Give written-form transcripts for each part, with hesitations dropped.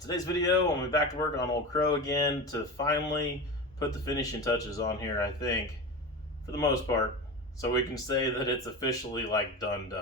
Today's video, I'm back to work on Old Crow again to finally put the finishing touches on here, I think, for the most part, so we can say that it's officially like done.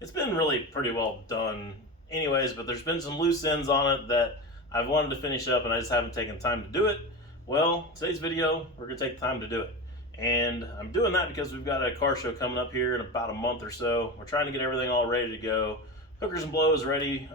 It's been really pretty well done anyways, but there's been some loose ends on it that I've wanted to finish up and I just haven't taken time to do it. Well, today's video, we're gonna take the time to do it. And I'm doing that because we've got a car show coming up here in about a month or so. We're trying to get everything all ready to go. Hookers and blows ready.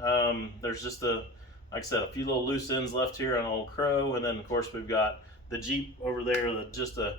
There's just like I said, a few little loose ends left here on Old Crow, and then of course we've got the Jeep over there that just a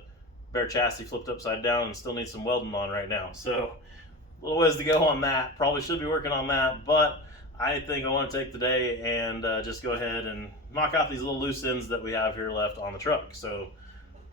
bare chassis flipped upside down and still needs some welding on right now. So a little ways to go on that. Probably should be working on that, but I think I want to take the day and just go ahead and knock out these little loose ends that we have here left on the truck. So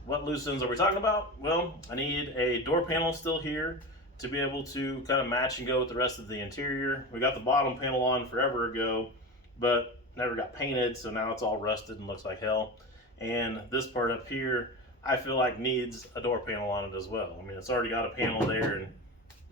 what loose ends are we talking about? Well, I need a door panel still here to be able to kind of match and go with the rest of the interior. We got the bottom panel on forever ago, but never got painted, so now it's all rusted and looks like hell. And this part up here, I feel like needs a door panel on it as well. I mean, it's already got a panel there and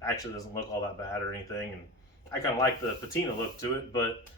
actually doesn't look all that bad or anything. And I kind of like the patina look to it, but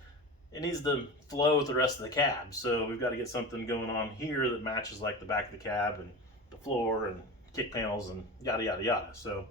it needs to flow with the rest of the cab. So we've got to get something going on here that matches like the back of the cab and the floor and kick panels and yada, yada, yada. So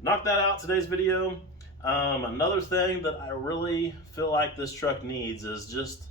knock that out today's video. Another thing that I really feel like this truck needs is just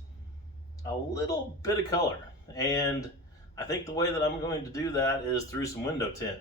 a little bit of color. And I think the way that I'm going to do that is through some window tint.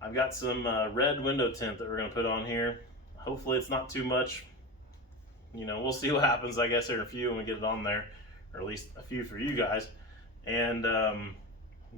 I've got some red window tint that we're going to put on here. Hopefully it's not too much. You know, we'll see what happens, I guess, in a few when we get it on there, or at least a few for you guys. And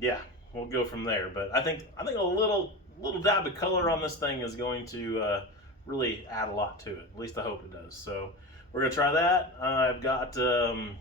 yeah, we'll go from there. But I think a little dab of color on this thing is going to really add a lot to it. At least I hope it does. So we're gonna try that. I've got I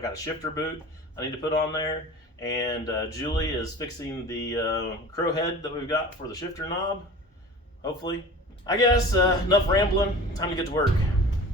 got a shifter boot I need to put on there, and Julie is fixing the crow head that we've got for the shifter knob. Hopefully, I guess enough rambling. Time to get to work.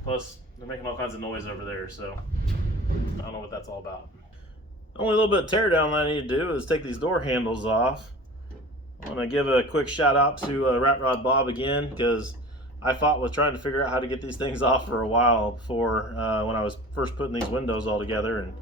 Plus, they're making all kinds of noise over there, so I don't know what that's all about. The only little bit of tear down that I need to do is take these door handles off. I want to give a quick shout out to Rat Rod Bob again, because I fought with trying to figure out how to get these things off for a while before when I was first putting these windows all together. And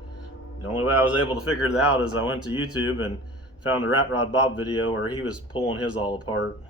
the only way I was able to figure it out is I went to YouTube and found a Rat Rod Bob video where he was pulling his all apart.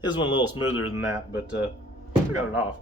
His went a little smoother than that, but I got it off.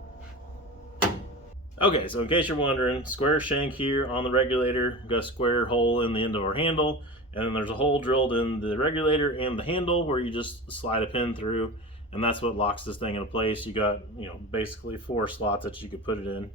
Okay, so in case you're wondering, square shank here on the regulator, got a square hole in the end of our handle, and then there's a hole drilled in the regulator and the handle where you just slide a pin through, and that's what locks this thing into place. You got, you know, basically 4 slots that you could put it in,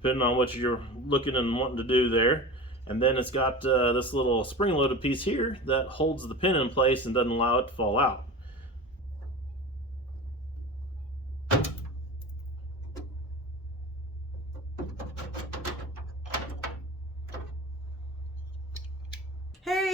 depending on what you're looking and wanting to do there. And then it's got this little spring-loaded piece here that holds the pin in place and doesn't allow it to fall out.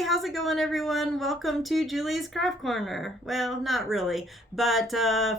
How's it going, everyone? Welcome to Julie's Craft Corner. Well, not really, but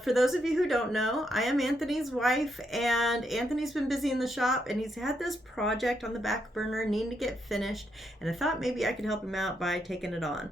for those of you who don't know, I am Anthony's wife, and Anthony's been busy in the shop, and he's had this project on the back burner needing to get finished, and I thought maybe I could help him out by taking it on.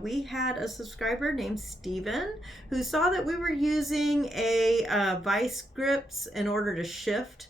We had a subscriber named Steven who saw that we were using a vice grips in order to shift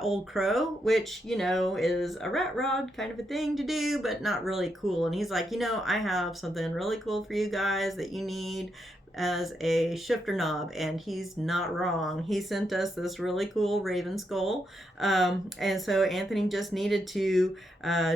Old Crow, which, you know, is a rat rod kind of a thing to do, but not really cool. And he's like, you know, I have something really cool for you guys that you need as a shifter knob. And he's not wrong. He sent us this really cool raven skull. And so Anthony just needed to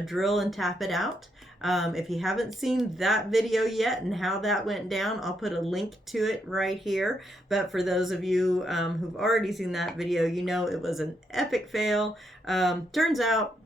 drill and tap it out. If you haven't seen that video yet and how that went down, I'll put a link to it right here. But for those of you who've already seen that video, you know it was an epic fail. Turns out,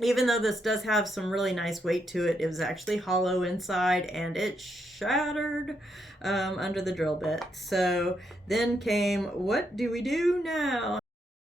even though this does have some really nice weight to it, it was actually hollow inside and it shattered under the drill bit. So then came, what do we do now?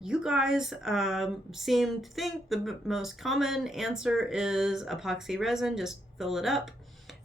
You guys seem to think the most common answer is epoxy resin, just fill it up,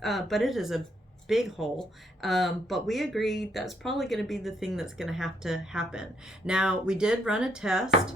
but it is a big hole. But we agreed that's probably going to be the thing that's going to have to happen. Now, we did run a test.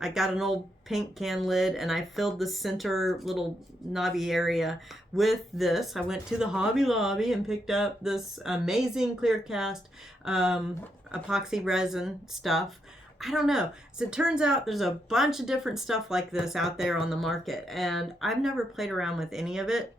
I got an old paint can lid and I filled the center little knobby area with this. I went to the Hobby Lobby and picked up this amazing clear cast epoxy resin stuff. I don't know. So it turns out there's a bunch of different stuff like this out there on the market, and I've never played around with any of it.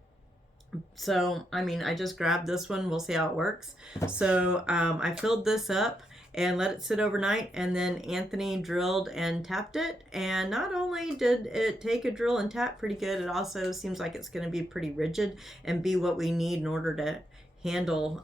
So, I mean, I just grabbed this one. We'll see how it works. So I filled this up and let it sit overnight, and then Anthony drilled and tapped it. And not only did it take a drill and tap pretty good, it also seems like it's going to be pretty rigid and be what we need in order to handle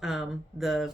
the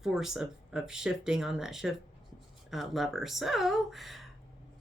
force of shifting on that shift lever. So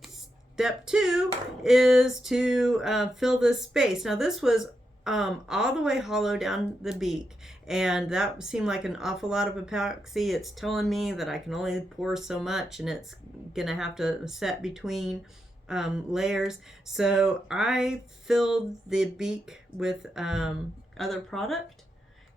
step 2 is to fill this space. Now this was all the way hollow down the beak, and that seemed like an awful lot of epoxy. It's telling me that I can only pour so much, and it's gonna have to set between layers. So I filled the beak with other product,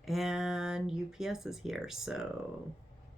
and UPS is here, so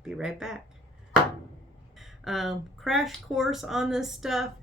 be right back. Crash course on this stuff.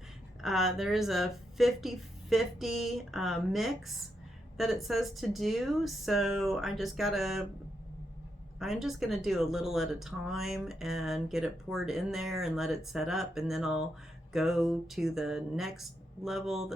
There is a 50-50 mix that it says to do, so I'm just gonna do a little at a time and get it poured in there and let it set up, and then I'll go to the next level.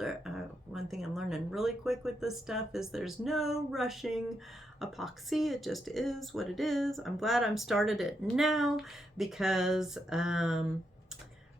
One thing I'm learning really quick with this stuff is there's no rushing epoxy. It just is what it is. I'm glad I'm started it now because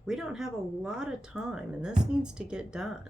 we don't have a lot of time, and this needs to get done.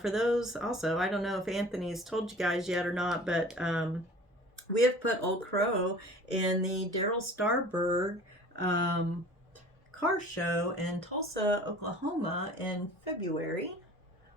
For those also, I don't know if Anthony's told you guys yet or not, but we have put Old Crow in the Darryl Starbird car show in Tulsa, Oklahoma in February.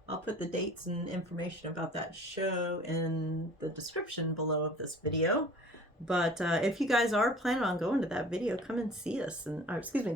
I'll put the dates and information about that show in the description below of this video. But if you guys are planning on going to that video, come and see us, and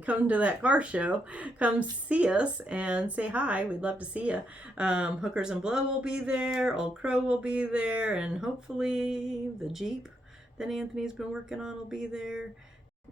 come to that car show. Come see us and say hi. We'd love to see you. Hookers and Blow will be there. Old Crow will be there, and hopefully the Jeep that Anthony's been working on will be there.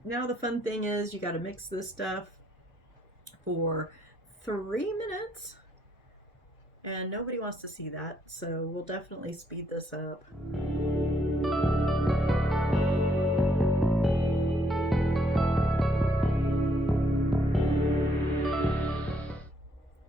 Now the fun thing is you got to mix this stuff for 3 minutes, and nobody wants to see that, so we'll definitely speed this up.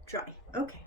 Dry. Okay.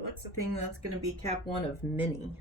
What's the thing that's going to be cap 1 of many?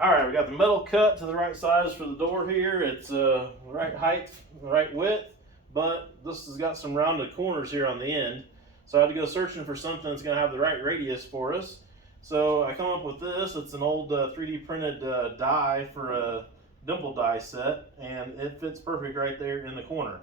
Alright, we got the metal cut to the right size for the door here. It's the right height, right width, but this has got some rounded corners here on the end. So I had to go searching for something that's going to have the right radius for us. So I come up with this. It's an old 3D printed die for a dimple die set, and it fits perfect right there in the corner.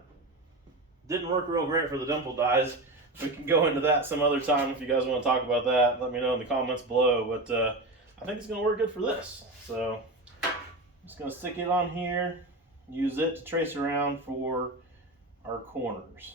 Didn't work real great for the dimple dies. We can go into that some other time if you guys want to talk about that. Let me know in the comments below, but I think it's going to work good for this. So I'm just going to stick it on here, use it to trace around for our corners.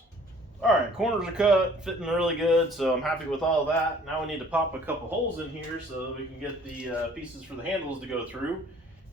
Alright, corners are cut, fitting really good, so I'm happy with all of that. Now we need to pop a couple holes in here so that we can get the pieces for the handles to go through,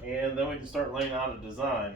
and then we can start laying out a design.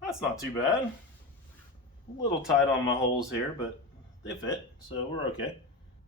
That's not too bad. A little tight on my holes here, but they fit, so we're okay.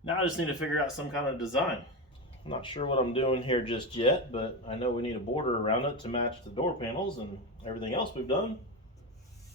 Now I just need to figure out some kind of design. I'm not sure what I'm doing here just yet, but I know we need a border around it to match the door panels and everything else we've done.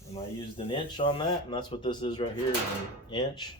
And I used an inch on that, and that's what this is right here, is an inch.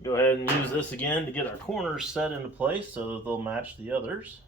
Go ahead and use this again to get our corners set into place so that they'll match the others.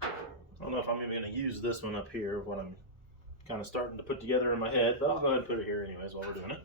I don't know if I'm even going to use this one up here when I'm kind of starting to put together in my head, but I'll go ahead and put it here anyways while we're doing it.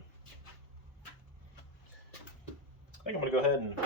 I think I'm going to go ahead and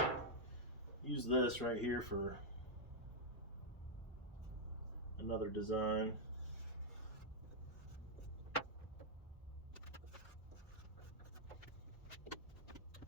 use this right here for another design.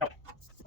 I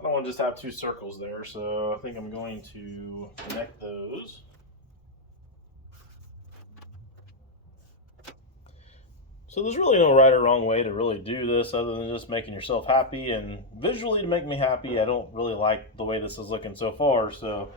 don't want to just have two circles there, so I think I'm going to connect those. So there's really no right or wrong way to really do this other than just making yourself happy, and visually to make me happy. I don't really like the way this is looking so far, so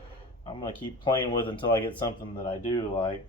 I'm going to keep playing with it until I get something that I do like.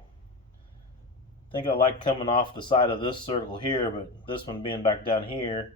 I think I like coming off the side of this circle here, but this one being back down here,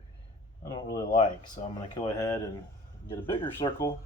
I don't really like. So I'm going to go ahead and get a bigger circle.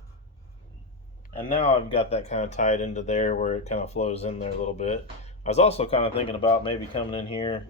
And now I've got that kind of tied into there where it kind of flows in there a little bit. I was also kind of thinking about maybe coming in here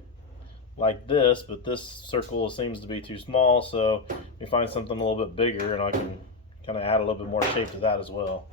like this, but this circle seems to be too small, so we find something a little bit bigger and I can kind of add a little bit more shape to that as well.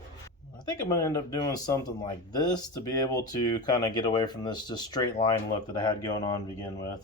I think I'm going to end up doing something like this to be able to kind of get away from this just straight line look that I had going on to begin with.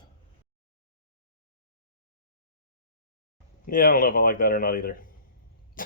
Yeah, I don't know if I like that or not either.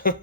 I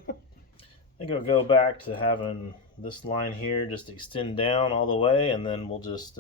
think I'll go back to having this line here just extend down all the way, and then we'll just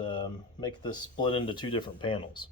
make this split into two different panels.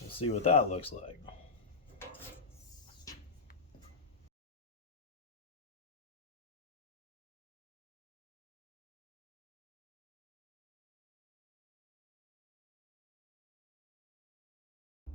We'll see what that looks like.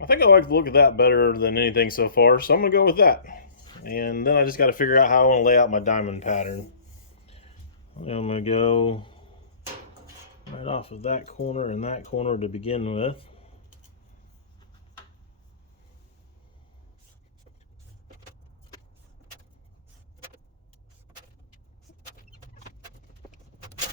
I think I like the look of that better than anything so far, so I'm going to go with that. And then I just got to figure out how I want to lay out my diamond pattern. I'm going to go right off of that corner and that corner to begin with.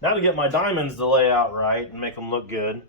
Now to get my diamonds to lay out right and make them look good,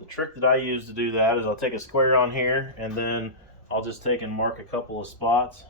the trick that I use to do that is I'll take a square on here and then I'll just take and mark a couple of spots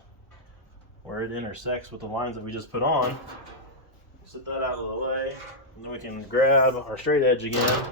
where it intersects with the lines that we just put on. Set that out of the way, and then we can grab our straight edge again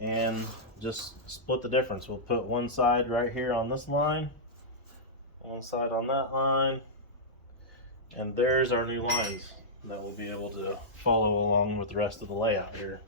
and just split the difference. We'll put one side right here on this line, one side on that line, and there's our new lines that we'll be able to follow along with the rest of the layout here.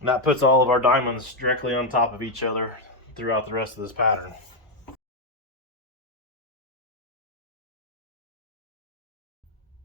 And that puts all of our diamonds directly on top of each other throughout the rest of this pattern.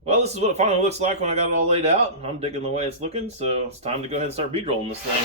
Well, this is what it finally looks like when I got it all laid out. I'm digging the way it's looking, so it's time to go ahead and start bead rolling this thing.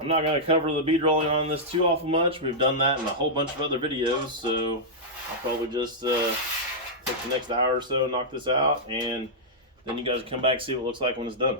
I'm not going to cover the bead rolling on this too awful much. We've done that in a whole bunch of other videos, so I'll probably just take the next hour or so, knock this out, and then you guys can come back and see what it looks like when it's done.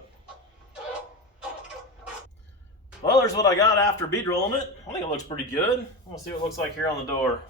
Well, there's what I got after bead rolling it. I think it looks pretty good. We'll see what it looks like here on the door.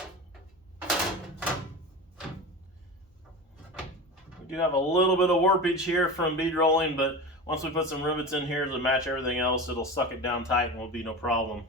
We do have a little bit of warpage here from bead rolling, but once we put some rivets in here to match everything else, it'll suck it down tight and will be no problem.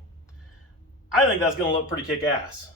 I think that's going to look pretty kick-ass.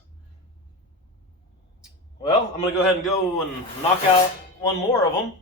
Well, I'm going to go ahead and go and knock out one more of them,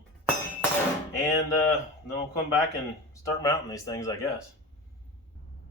and then we'll come back and start mounting these things, I guess.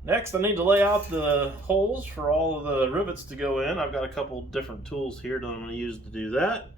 Next, I need to lay out the holes for all of the rivets to go in. I've got a couple different tools here that I'm going to use to do that.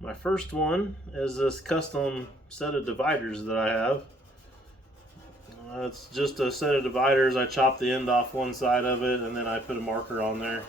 My first one is this custom set of dividers that I have. It's just a set of dividers. I chop the end off one side of it and then I put a marker on there.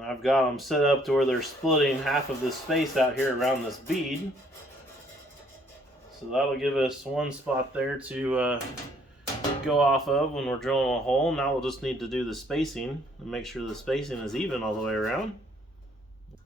I've got them set up to where they're splitting half of this space out here around this bead. So that'll give us one spot there to go off of when we're drilling a hole. Now we'll just need to do the spacing and make sure the spacing is even all the way around.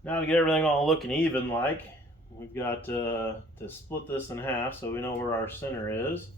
Now to get everything all looking even like, we've got to split this in half so we know where our center is.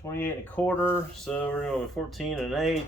28 1/4, so we're going to 14 1/8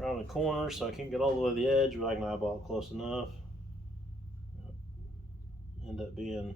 around the corner, so I can't get all the way to the edge, but I can eyeball it close enough. End up being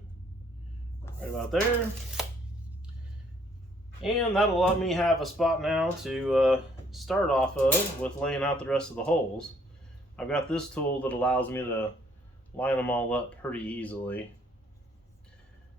right about there. And that'll let me have a spot now to start off of with laying out the rest of the holes. I've got this tool that allows me to line them all up pretty easily.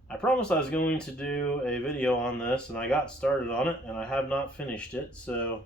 I promised I was going to do a video on this, and I got started on it, and I have not finished it, so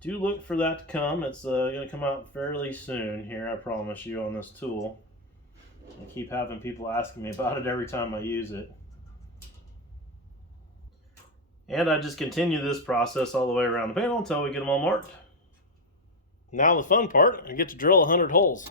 do look for that to come. It's going to come out fairly soon here, I promise you, on this tool. I keep having people asking me about it every time I use it. And I just continue this process all the way around the panel until we get them all marked. Now the fun part, I get to drill 100 holes.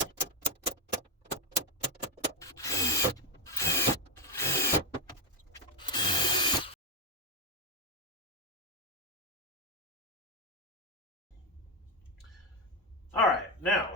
Alright, now,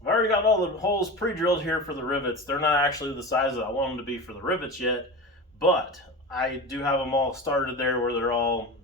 I've already got all the holes pre-drilled here for the rivets. They're not actually the size that I want them to be for the rivets yet, but I do have them all started there where they're all,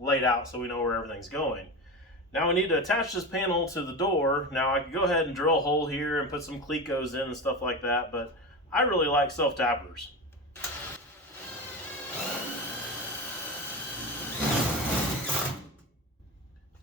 laid out so we know where everything's going. Now we need to attach this panel to the door. Now I could go ahead and drill a hole here and put some clecos in and stuff like that, but I really like self-tappers.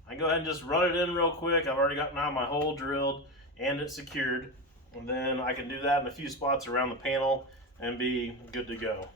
I go ahead and just run it in real quick. I've already got now my hole drilled and it's secured. And then I can do that in a few spots around the panel and be good to go.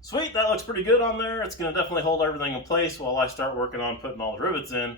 Sweet, that looks pretty good on there. It's going to definitely hold everything in place while I start working on putting all the rivets in.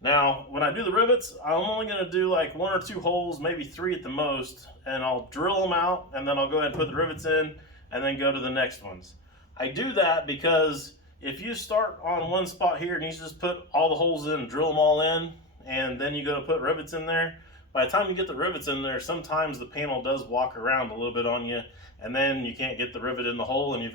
Now, when I do the rivets, I'm only going to do like 1 or 2 holes, maybe 3 at the most, and I'll drill them out, and then I'll go ahead and put the rivets in, and then go to the next ones. I do that because if you start on one spot here and you just put all the holes in, drill them all in, and then you go to put rivets in there, by the time you get the rivets in there, sometimes the panel does walk around a little bit on you, and then you can't get the rivet in the hole, and you've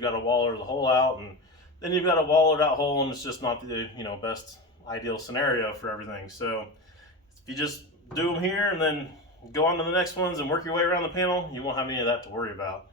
got to waller the hole out, and then you've got a wallered out hole, and it's just not the best ideal scenario for everything. So if you just do them here and then go on to the next ones and work your way around the panel, you won't have any of that to worry about.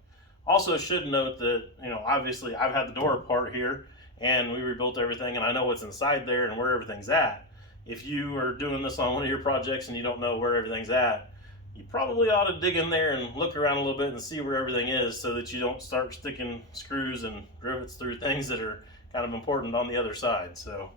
Also should note that obviously I've had the door apart here, and we rebuilt everything, and I know what's inside there and where everything's at. If you are doing this on one of your projects and you don't know where everything's at, you probably ought to dig in there and look around a little bit and see where everything is, so that you don't start sticking screws and rivets through things that are kind of important on the other side. So,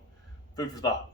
food for thought.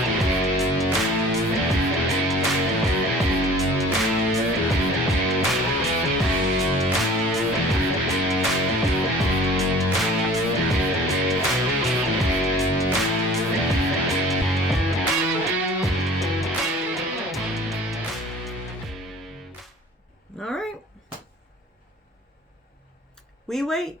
We wait.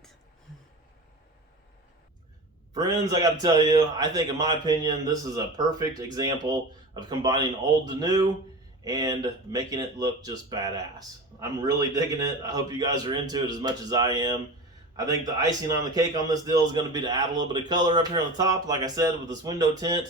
Friends, I gotta tell you, I think in my opinion, this is a perfect example of combining old to new and making it look just badass. I'm really digging it. I hope you guys are into it as much as I am. I think the icing on the cake on this deal is going to be to add a little bit of color up here on the top, like I said, with this window tint.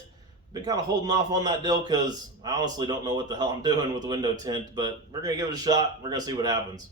Been kind of holding off on that deal because I honestly don't know what the hell I'm doing with the window tint, but we're going to give it a shot. We're going to see what happens.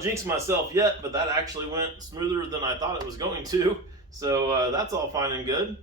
Jinx myself yet, but that actually went smoother than I thought it was going to, so that's all fine and good.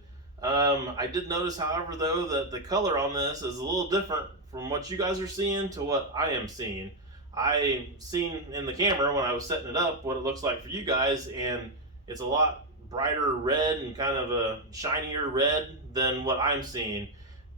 I did notice, however, though, that the color on this is a little different from what you guys are seeing to what I am seeing. I seen in the camera when I was setting it up what it looks like for you guys, and it's a lot brighter red and kind of a shinier red than what I'm seeing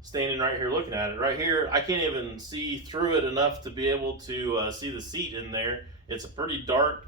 standing right here looking at it. Right here, I can't even see through it enough to be able to see the seat in there. It's a pretty dark,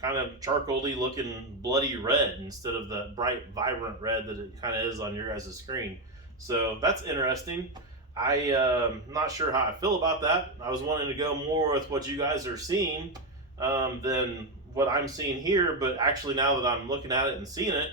kind of charcoaly looking bloody red instead of the bright, vibrant red that it kind of is on your guys' screen. So that's interesting. I'm not sure how I feel about that. I was wanting to go more with what you guys are seeing than what I'm seeing here, but actually now that I'm looking at it and seeing it,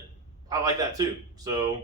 I like that too. So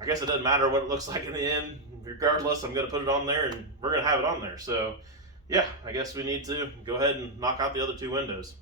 I guess it doesn't matter what it looks like in the end. Regardless, I'm going to put it on there and we're going to have it on there. So yeah, I guess we need to go ahead and knock out the other two windows.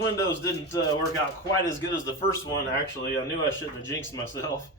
Windows didn't work out quite as good as the first one. Actually, I knew I shouldn't have jinxed myself,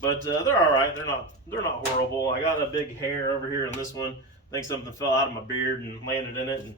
but they're all right. They're not horrible. I got a big hair over here in this one. I think something fell out of my beard and landed in it, and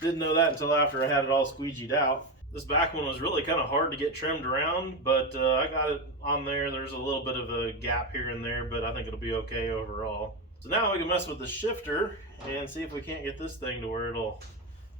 Didn't know that until after I had it all squeegeed out. This back one was really kind of hard to get trimmed around, but I got it on there. There's a little bit of a gap here and there, but I think it'll be okay overall. So now we can mess with the shifter and see if we can't get this thing to where it'll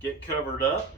get covered up.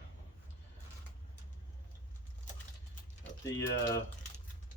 Got the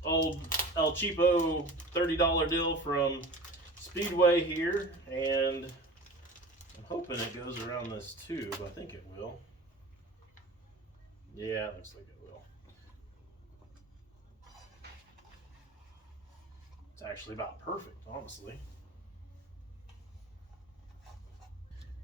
old El Cheapo $30 deal from Speedway here, and I'm hoping it goes around this tube. I think it will. Yeah, it looks like it will. It's actually about perfect, honestly.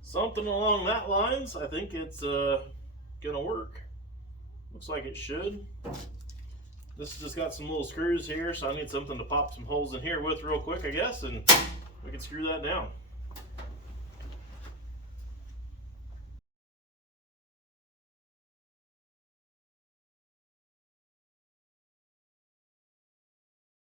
Something along that lines. I think it's gonna work. Looks like it should. This has just got some little screws here, so I need something to pop some holes in here with real quick, I guess, and we can screw that down.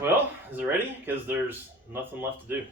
Well, is it ready? Because there's nothing left to do.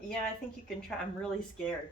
Yeah, I think you can try. I'm really scared.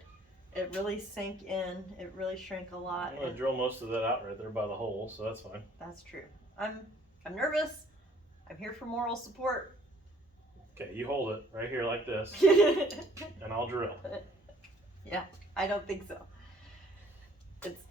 It really sank in. It really shrank a lot. I'm gonna drill most of that out right there by the hole, so that's fine. That's true. I'm nervous. I'm here for moral support. Okay, you hold it right here like this, and I'll drill. Yeah, I don't think so.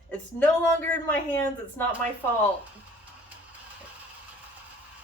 It's no longer in my hands. It's not my fault.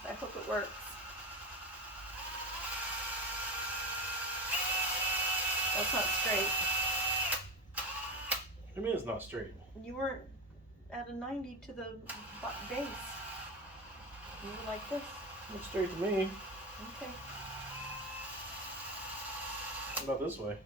I hope it works. That's not straight. What do you mean it's not straight? You weren't at a 90 to the base. You were like this. Looks straight to me. Okay. What about this way?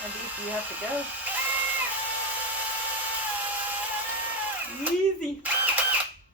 How deep do you have to go? Easy.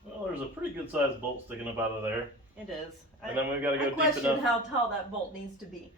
Well, there's a pretty good sized bolt sticking up out of there. It is. And then we've got to go I deep question enough. how tall that bolt needs to be.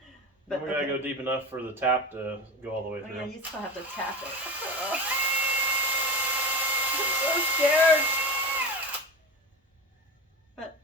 But we got to go deep enough for the tap to go all the way Oh, through. yeah, you still have to tap it. I'm so scared. But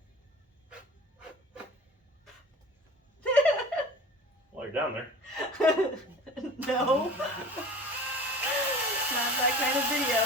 While you're down there. no. Not that kind of video.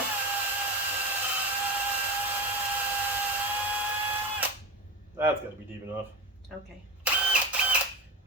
That's got to be deep enough. Okay. I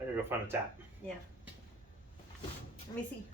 gotta go find a tap. Yeah. Let me see.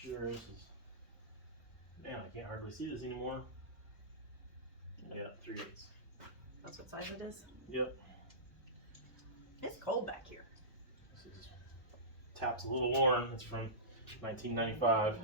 Sure, this is. Man, I can't hardly see this anymore. Yeah, 3/8. That's what size it is? Yep. It's cold back here. This is tap's a little worn. It's from 1995.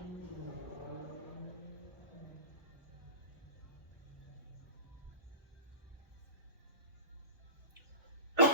At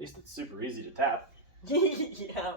least it's super easy to tap. Yeah,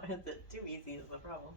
is it too easy is the problem.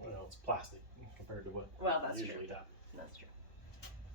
Well, it's plastic compared to what Well, that's I usually true. tap. That's true.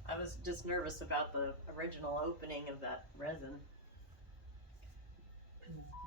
I was just nervous about the original opening of that resin.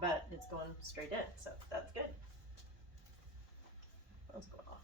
But it's going straight in, so that's good. That's going off.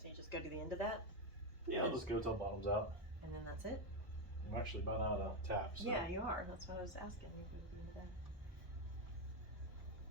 So you just go to the end of that? Yeah, I'll just go till it bottoms out. And then that's it? I'm actually about out of taps. So. Yeah, you are. That's what I was asking. You go to the end of that.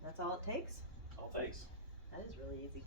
That's all it takes? That's all it takes. That is really easy.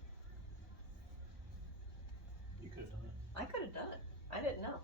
You could have done it. I could have done it. I didn't know.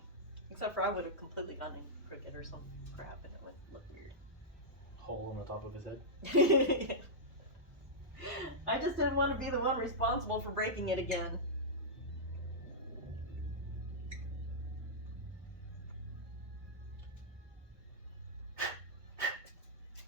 Except for I would have completely gone in crooked or some crap and it would look weird. Hole on the top of his head. I just didn't want to be the one responsible for breaking it again.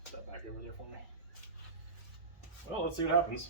Put that back over there for me. Well, let's see what happens.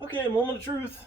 Okay, moment of truth.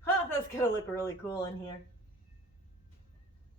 Huh, that's gonna look really cool in here.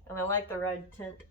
And I like the red tint.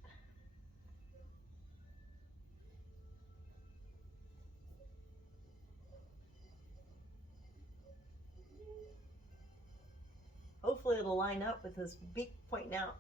Hopefully it'll line up with his beak pointing out.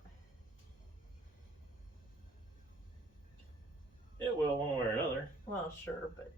It will, one way or another. Well, sure, but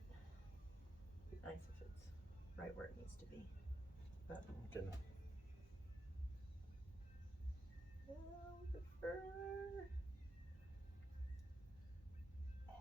it'd be nice if it's right where it needs to be. But Okay.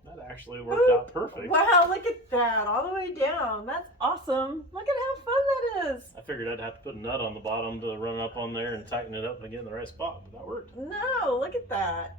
That actually worked out perfect. Wow, look at that, all the way down. That's awesome. Look at how fun that is. I figured I'd have to put a nut on the bottom to run up on there and tighten it up and get in the right spot, but that worked. No, look at that.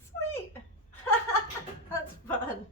Sweet. That's fun.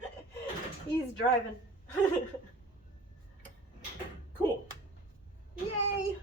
He's driving. Cool. Yay.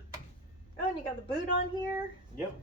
Oh, and you got the boot on here. Yep.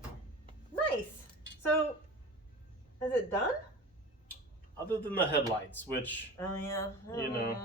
Nice. So, is it done? Other than the headlights, which, Oh, yeah. you know,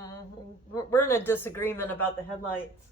We're in a disagreement about the headlights.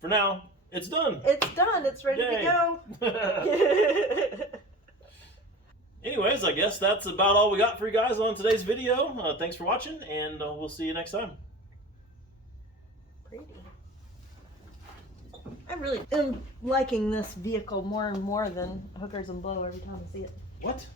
for now, it's done. It's done. It's ready Yay. to go. Anyways, I guess that's about all we got for you guys on today's video. Thanks for watching, and we'll see you next time. Pretty. I really am liking this vehicle more and more than Hookers and Blow every time I see it. What?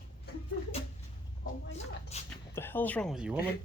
Oh, why not? What the hell's wrong with you, woman?